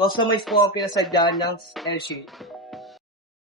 Customize po ang pinasadya ng L-shape.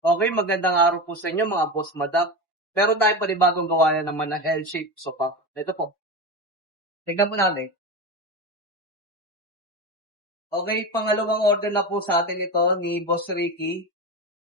Okay, magandang araw po sa inyo mga boss madam. Meron tayo panibagong gawa na naman ng L-shape sofa. Ito po. Tignan po natin. Okay, pangalawang order na po sa atin ito ni Boss Ricky.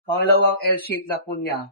Pangalawang L-shape na po niya.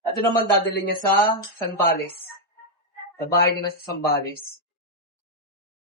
Ito naman dadali niya sa Zambales. Sa bahay nila sa Zambales.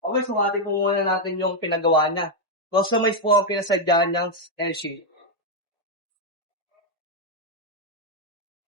Okay, sumatin po muna natin yung pinagawa niya. Customize po ang pinasadya ng L-shape.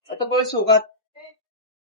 Ito po yung sukat.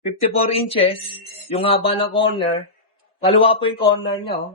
54 inches, yung haba ng corner. Kaliwa po yung corner niya, oh.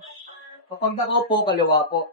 Kapag nakaupo, kaliwa po.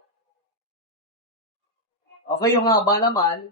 Okay, yung haba naman,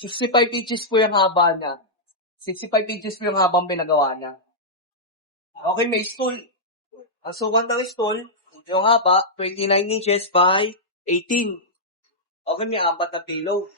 65 inches po yung haba niya. 65 inches po yung habang pinagawa niya. Okay, may stool. Ang sukat ng stool, yung haba, 29 inches by 18. Okay, may 4 na pillow.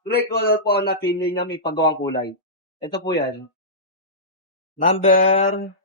Gray color po ang napili niya, may pagawang kulay. Ito po yan. Number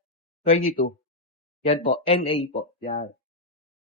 22. Yan po, NA po. Yan.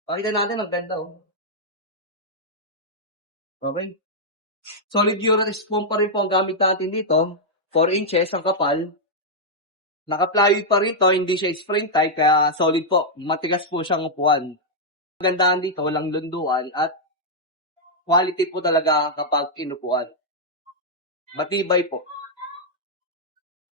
Pakita natin, ang ganda, oh. Okay. Solid Urethane foam pa rin po ang gamit natin dito. 4 inches ang kapal. Naka-plywood pa rin to, hindi siya spring type, kaya solid po. Matigas po siyang upuan. Magandaan dito, walang lunduan at quality po talaga kapag inupuan. Matibay po.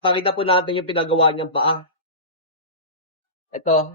Pakita po natin yung pinagawa niyang paa. Ito.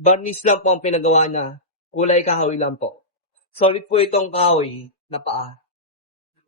Varnish lang po ang pinagawa niya. Kulay kahoy lang po. Solid po itong kahoy na paa.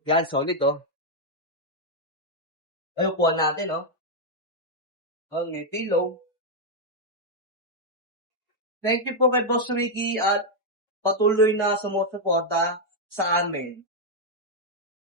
Yan, solid oh. Ay, upuan natin oh. Oh, may pillow. Thank you po kay Boss Ricky at patuloy na sumusuporta sa amin.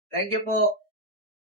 Thank you po.